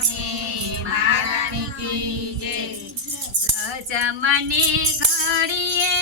स्वामी महारानी की जय। व्रज मने घड़िए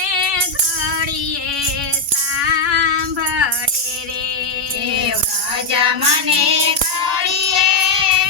घड़िए सांभळे रे, व्रज मने घड़िए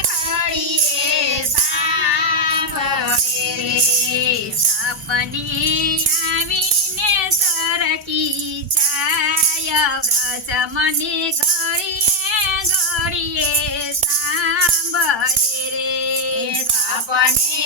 घड़िए सांभळे रे। सपने आवीने सरकी जाय, व्रज मने घड़िए घड़िए सांभळे रे। सपने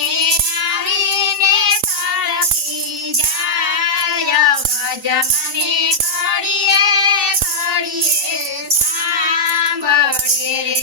आवीने सरकी जाय, व्रज मने घड़िए घड़िए सांभळे रे।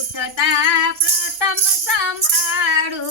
उठता प्रथम संभाळू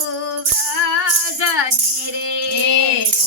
व्रजनी रे,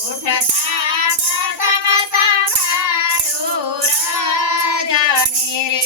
उठता प्रथम संभाळू व्रजनी रे।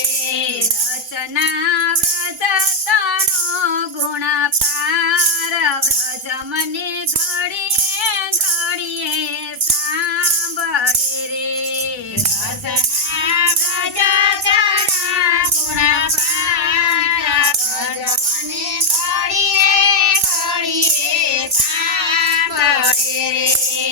रचना व्रज तणो गुण पार, व्रज मने घड़िए घड़िए सांभळे रे। रचना व्रज जना गुण पार, व्रज मने घड़िए घड़िए सांभळे रे।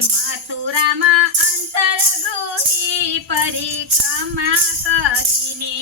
मथुरामा अंतरगृही परिक्रमा करीने,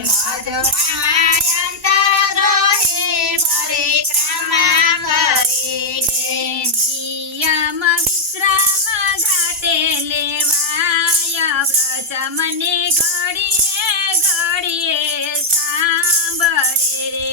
मथुरामा अंतरगृही परिक्रमा करीने। नियम विश्राम घाटे लेवाय, व्रज मने घड़िए घड़िए सांभळे रे।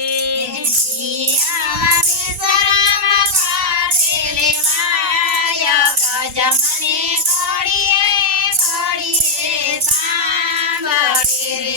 नियम विश्राम घाटे लेवाय, व्रज मने घड़िए घड़िए सांभळे रे।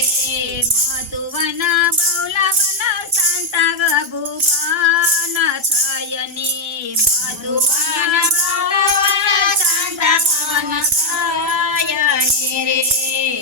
मधुवन बौलावन शांता भुवन थयने, मधुवन बौलावन शांता भुवन थयने रे।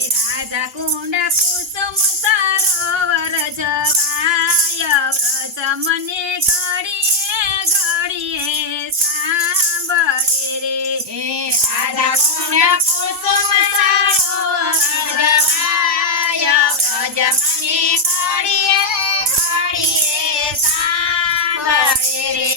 राधा कुंड कुसुम सरोवर जवाय, व्रज मने घड़िए घड़िए सांभळे रे। राधा कुंड कुसुम सरोवर जवाय, व्रज मने घड़िए घड़िए सांभळे रे।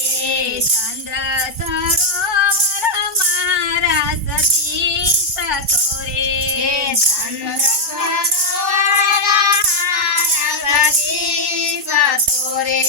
चंद्र सरोवर मारा सतीश तोरे, चंद्र सरोवर मारा सतीश तोरे।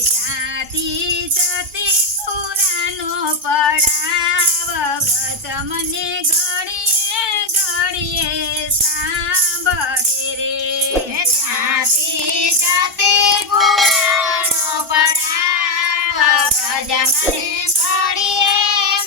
जाति जति पुरानो पड़ाव, व्रज मने घड़िए घड़िए सांभळे रे। जाति जति पुरानो पड़ाव, व्रज मने घड़िए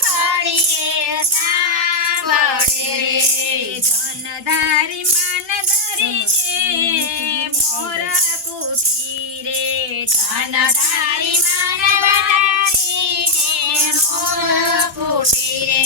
घड़िए सांभळे रे। धनधारी मानधरी ने मोरा कुटीरे, धनधारी मानधारी ने मोर कुटीरे।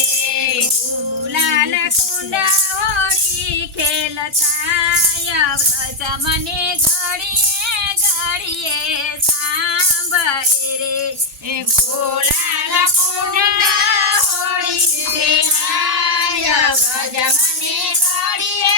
गुलाल कुंड ओढी खेलताय, व्रज मने घड़िए घड़िए सांभळे रे। गुलाल कुंड ओढी खेलाय, व्रज मने घड़िए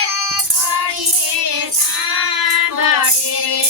घड़िए सांभळे रे।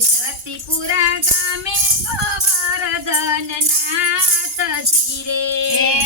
जतिपुरा गामे गोवर्धन नाथ धीरे,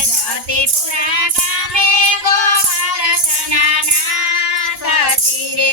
जतिपुरा गामे गोवर्धन नाथ धीरे।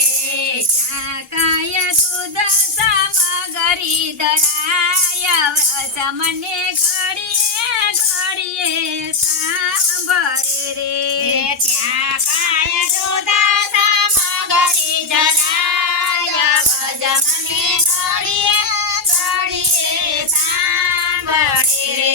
काय दूध सामग्री दराय, व्रज मने घड़िए घड़िए सांभळे रे। त्या काय दूध सामग्री जराय, व्रज मने घड़िए घड़िए सांभळे रे।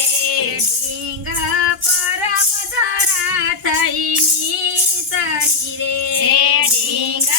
लिंग परम धरा थईनी शरीरे, लिंग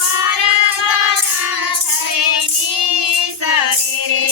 परम धरा थईनी शरीरे।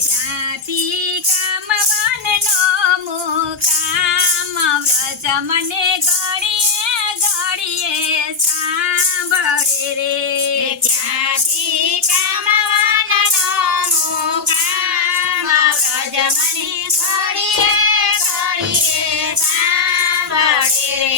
जाति कामवन नो मुकाम, व्रज मने घड़िए घड़िए सांभळे रे। जाति कामवन नो मुकाम, व्रज मने घड़िए घड़िए सांभळे रे।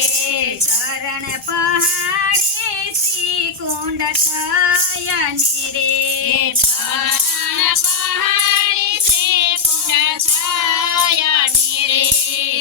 चरण पहाड़ी श्री कुंड शयनी रे, चरण पहाड़ी કુંડ છાયની રે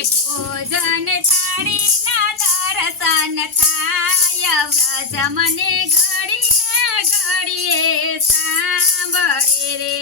ભોજન થાળીના દર્શન થાય વ્રજ મને ઘડીએ ઘડીએ સાંભળે રે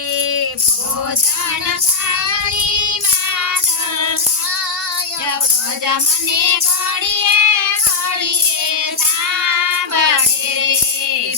ભોજન થાળીમાં દર્શાય વ્રજ મને ઘડીએ ઘડીએ સાંભળે રે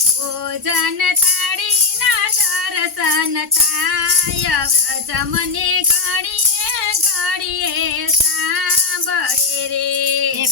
ભોજન થાળીના દર્શન થાય વ્રજ મને ઘડીએ ઘડીએ સાંભળે રે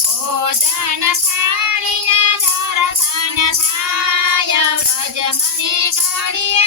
ભોજન થાળીના દર્શન થાય વ્રજ મને ઘડીએ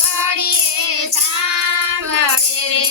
ઘડીએ સાંભળે રે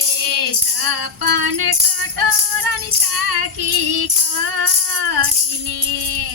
છપન કટોરાની સાખી કરીને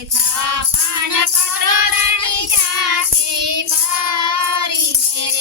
છપન કટોરાની ચાખી કરીને રે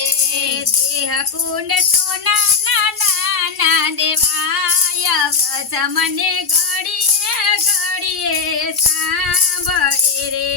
દેહ કુંડ સોનાના દાના દેવાય વ્રજ મને ઘડીએ ઘડીએ સાંભળે રે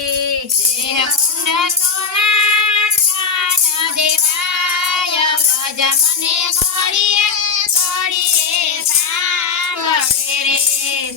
દેહ કુંડ સોના દાન દેવાય વ્રજ મને ઘડીએ ઘડીએ સાંભળે રે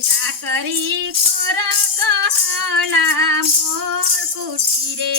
સાકરી કોર કહલા મોર કુટી રે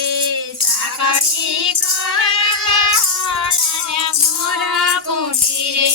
સાકરી કોરલાને મોરા કુંડી રે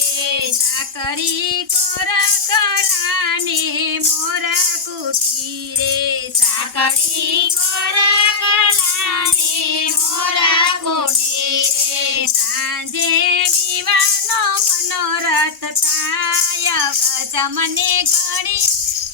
સાકરી કોર કલાને મોરા કુટી રે સાકરી કોરલાને મોરા કુંડી રે સાંજે વિવાનો મનોરથ થાય વ્રજ મને ઘડી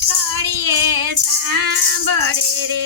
ઘડીએ સાંભળે રે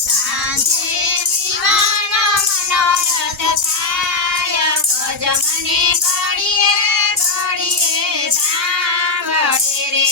સાંજે વિવાનો મનોરથ થાય વ્રજ મને ઘડીએ ઘડીએ સાંભળે રે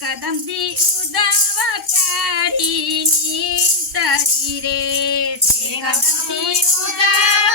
કદમથી ઉદાવ કાઢી તરી રે કદમથી ઉદાવ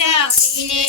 રાખીને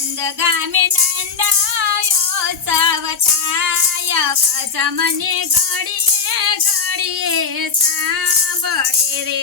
નંદ ગામે નંદાયો સવતાય વ્રજ મને ઘડીએ ઘડીએ સાંભળે રે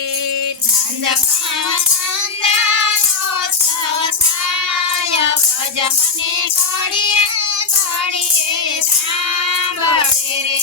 નંદનોત્સવ થાય વ્રજ મને ઘડીએ ઘડીએ સાંભળે રે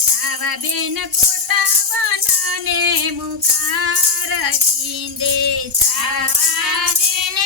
સાવા બેન કોટા વનને મુખાર ગીંદે સાવા બેન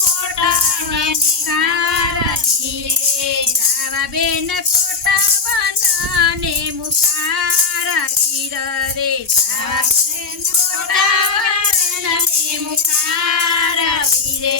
કોટાને મુખાર ગીરે સાવા બેન કોટા વનને મુખાર ગીર રે સાવા બેન કોટા વનને મુખાર ગીરે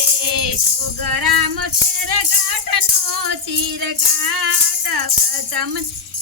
ભોગરામ શેર ઘાટનો ચીર ઘાટ વ્રજમ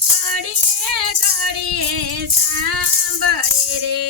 ઘડીએ ઘડીએ સાંભળે રે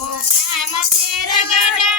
ઓકામ તેર ગઢને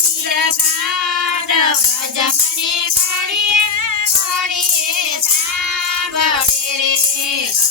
તિરગાડ વ્રજ મને ઘડીએ ઘડીએ સાંભળે રે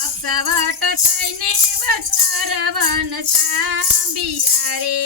અક્ષવટ થઈને વચરવન સાંભિયા રે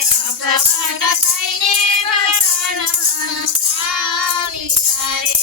અક્ષવટ થઈને વચરવન સાંભિયા રે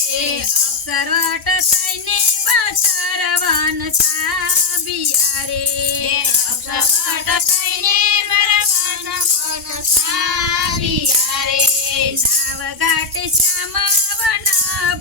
અક્ષરવટ થઈને વચરવન સાંભિયા રે અક્ષવટ થઈને વરવન મન સાંભિયા રે નાવ ઘાટે શ્યામવન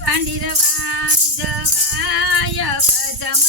પાંડિરવાન જવાય વ્રજમ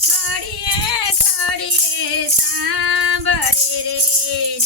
ઘડીએ ઘડીએ સાંભળે રે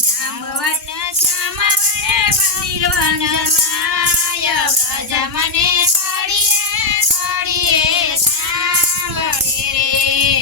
નામવન શ્યામવને પાંડિરવન જવાય વ્રજ મને ઘડીએ ઘડીએ સાંભળે રે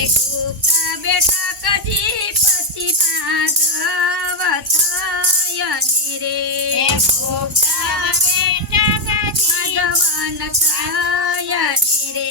ગુપ્ત બેઠક જીપતિ માધવ થયની રે ગુપ્ત બેઠક માધવન થયની રે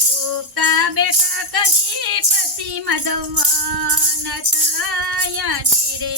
ગુપ્ત બેઠક જીપતિ માધવન થયની રે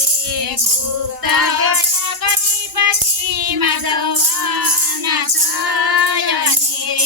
ગુપ્ત બેઠક પછી માધવન થયની રે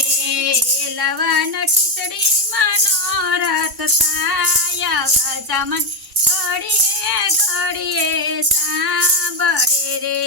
લવન ખીચડી મનોરથ થાય વ્રજમન ઘડીએ ઘડીએ સાંભળે રે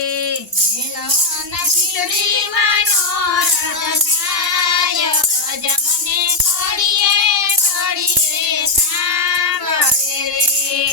લવન ખીચડી મનોરથ થાય વ્રજ મને ઘડીએ ઘડીએ સાંભળે રે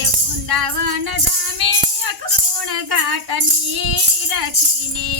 વૃંદાવન ધામે અખરૂણ ઘાટની રખીને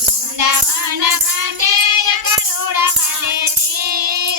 વૃંદાવન ઘાટે કરોડા કાઢે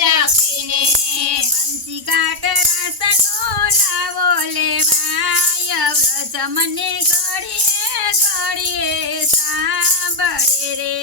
રાખીને બંસી ઘાટ રાસનો લાવો લેવાય વ્રજ મને ઘડીએ ઘડીએ સાંભળે રે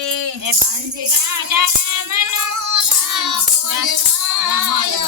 બંસી ગાડા નામનો લાવો લેવાય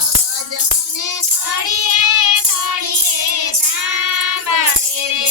મને ઘડીએ ઘડીએ સાંભળે રે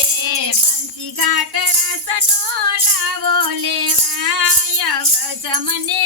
બંસી ઘાટ રાસનો લાવો લેવાય વ્રજ મને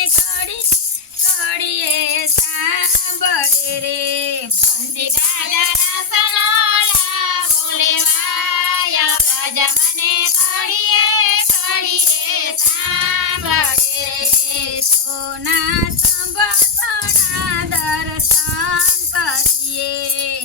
ઘડીએ સાંભળે રે બંસી ગાડા રાસનો લાવો લેવાય વ્રજ મને ઘડીએ ઘડીએ સાંભળે રે સોના સંભસણા દર્શન કરીએ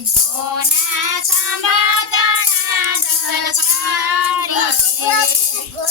સોના સંભાતના દરબારીએ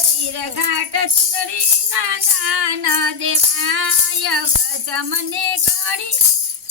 ગીરઘાટ સુંદરીના દાન દેવાય વ્રજ મને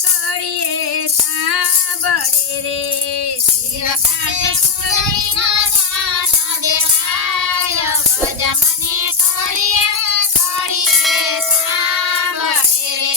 ઘડીએ સાંભળે રે શિરઘાટે સુંદરીના દાન દેવાય વ્રજ મને ઘડીએ ઘડીએ સાંભળે રે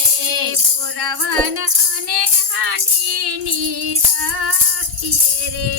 બોરવન અને હાંડીની રાખીએ રે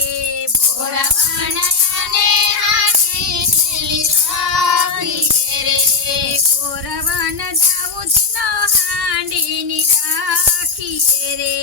બોરવન અને હાંડીની રાખીએ રે બોરવન દાઉદનો હાંડીની રાખીએ રે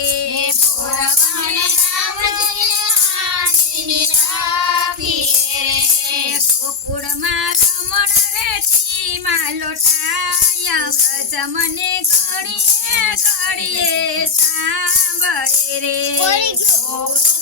બોરવન દાઉદની હાંડીની રાખીએ રે ગોકુળમાં રમણ રે ટીમાં લોટાય વ્રજ મને ઘડીએ સાંભળે રે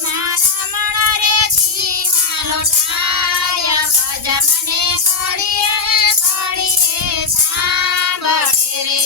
મારા મણ રે ચીમાં લોટાય વ્રજ મને ઘડીએ ઘડીએ સાંભળે રે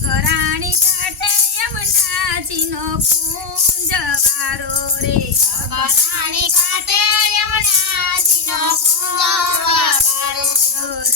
ઘરાણી ઘાટે યમુનાજીનો કુંજવારો રે રાણી કાટે યમુનાજીનો કુંજવારો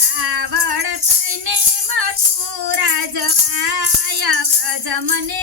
રાવણ થઈને મથુરા જવાય વ્રજ મને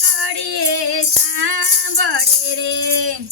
ઘડીએ સાંભળે રે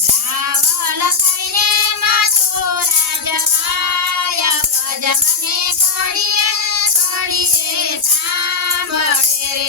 રાવલ થઈને મથુરા જવાય વ્રજ મને ઘડીએ ઘડીએ સાંભળે રે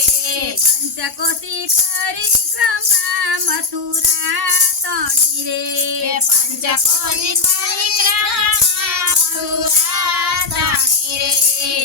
પંચકોશી પરિક્રમા મથુરા તણી રે પંચકોશી પરિક્રમા મથુરા તણી રે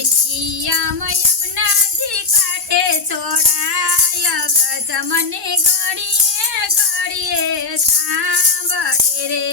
નિયમ યમુનાજી કાંઠે છોડાય વ્રજ મને ઘડીએ સાંભળે રે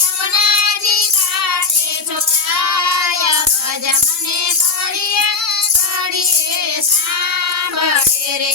યમુનાજી ઘાટે છોડાય વ્રજ મને ઘડીએ ઘડીએ સાંભળે રે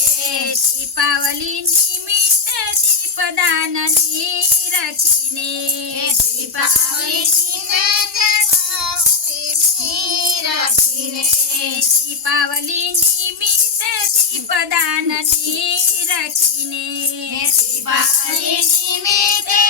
દીપાવલી નિમિત્તે દીપદાનની રખીને દીપાવલી રાખીને દીપાવલી નિમિત્તે દીપદાનની રખીને દીપાવલી નિમિત્તે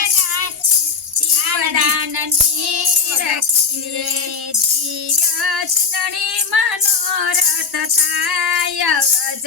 દીપદાનની રખીને દિવ્ય ચૂંદડી મનોરથ થાય વ્રજ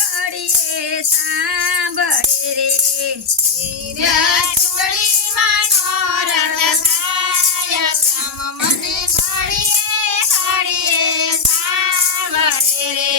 ઘડીએ સાંભળે રે ચૂંદડી મનોરથ થાય શ્યામ મને ઘડીએ ઘડીએ સાંભળે રે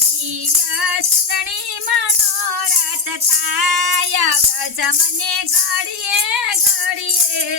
દિવ્ય ચૂંદડી મનોરથ થાય વ્રજ મને ઘડીએ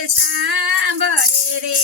સાંભળે રે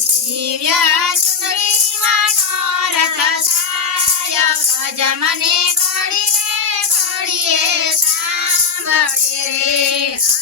દિવ્ય ચૂંદડી મનોરથ થાય વ્રજ મને ઘડીએ ઘડીએ સાંભળે રે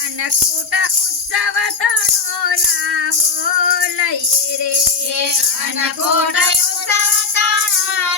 અન્નકૂટ ઉત્સવ તણો લાવો લઈએ રે અન્નકૂટ ઉત્સવ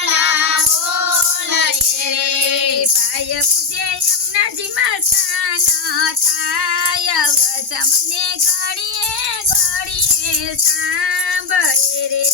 લાવો લઈએ રે પાય પૂજે યમુનાજીમાં સ્નાન થાય વ્રજ મને ઘડીએ સાંભળે રે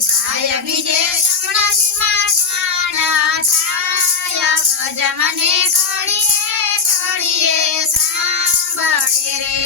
ભાય બીજે યમુનાજીમાં સ્નાન થાય વ્રજ મને ઘડીએ ઘડીએ સાંભળે રે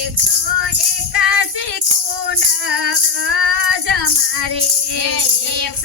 181 કુંડ વ્રજ મારે 151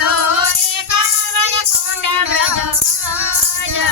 કુંડ વ્રજ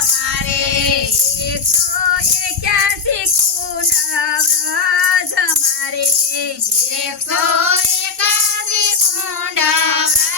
મારે 181 કુંડ વ્રજ મારે 181 કુંડ વ્રજ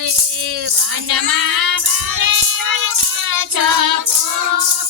રે વનમાં બારે છપો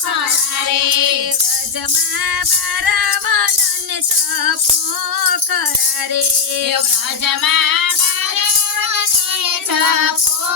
ખરા રે વ્રજમાં બારવન છપો ખરા રે વ્રજમાં બારે છપો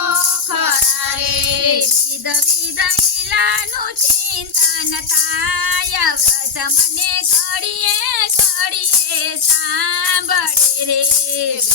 ખરા રે વિધ વિધ લીલાનું ચિંતન થાય વ્રજ મને ઘડીએ ઘડીએ સાંભળે રે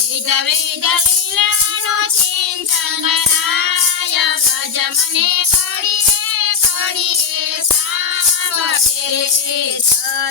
વિધ વિધ લીલાનો ચિંતન રાય વ્રજ મને ઘડીએ ઘડીએ સાંભળે રે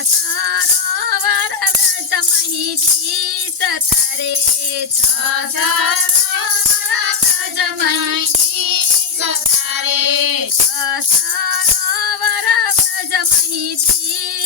સરોવર વ્રજ મહિદીશ તારે સરોવર વ્રજ મહિદીશ તારે સરોવર વ્રજ મહિદીશ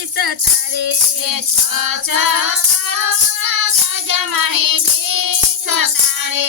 તારે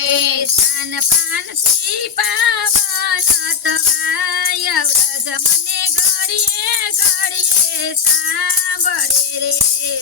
સ્નાન પાનથી પાવન તવાય વ્રજ મને ઘડીએ ઘડીએ સાંભળે રે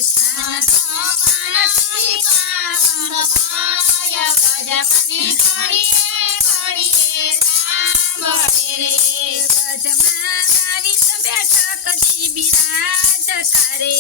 સ્નાન પાનથી પાવન તવાય વ્રજ મને ઘડીએ ઘડીએ સાંભળે રે વ્રજમાં બાવીસ બેઠકજી બિરાજ તારે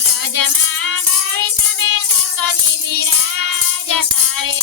વ્રજમાં બાવીસ બેઠકજી બિરાજ તારે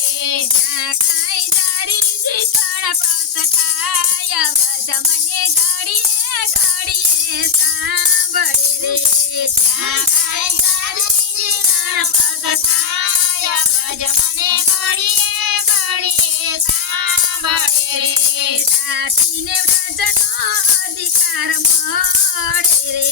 જ્યાં કાંઈ દારીજી ગણપત થાય વ્રજ મને ઘડીએ ઘડીએ સાંભળે રે જ્યાં કાંઈ દારીજી ગણપત થાય વ્રજ મને ઘડીએ ઘડીએ સાંભળે રે દાસીને વ્રજનો અધિકાર મળે રે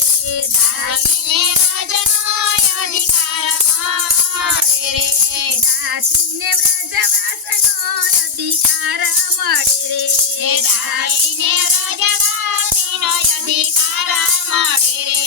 દાસીને વ્રજનો અધિકાર મળે રે દાસીને વ્રજવાસનો અધિકાર મળે રે દાસીને વ્રજવાસીનો અધિકાર મળે રે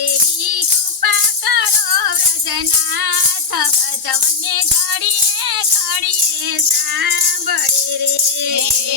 એવી કૃપા કરો વ્રજનાથ વ્રજ મને ઘડીએ ઘડીએ સાંભળે રે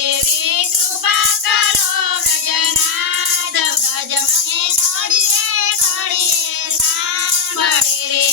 એવી કૃપા કરો વ્રજનાથ વ્રજ મને ઘડીએ ઘડીએ સાંભળે રે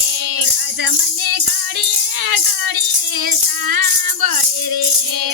વ્રજ મને ઘડીએ ઘડીએ સાંભળે રે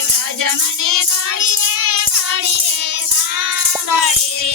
વ્રજ મને ઘડીએ ઘડીએ સાંભળે રે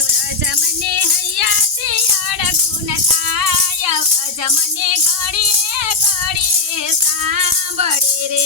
વ્રજ મને હૈયાથી અડગું ન થાય વ્રજ મને ઘડીએ ઘડીએ સાંભળે રે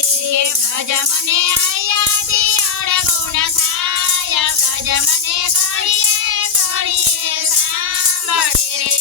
વ્રજ મને હૈયાથી અડગું થાય વ્રજ મને ઘડીએ ઘડીએ સાંભળે રે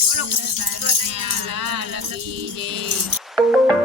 બોલો કૃષ્ણ કનૈયા લાલ કી જય